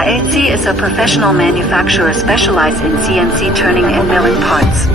HLC is a professional manufacturer specialized in CNC turning and milling parts.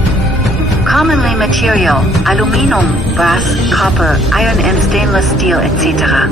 Commonly material, aluminum, brass, copper, iron and stainless steel, etc.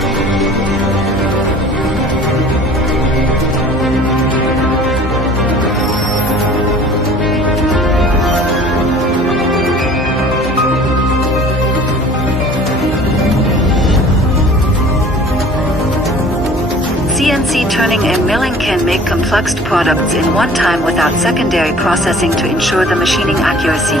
CNC turning and milling can make complex products in one time without secondary processing to ensure the machining accuracy.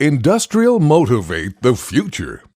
Industrial Motivate the Future.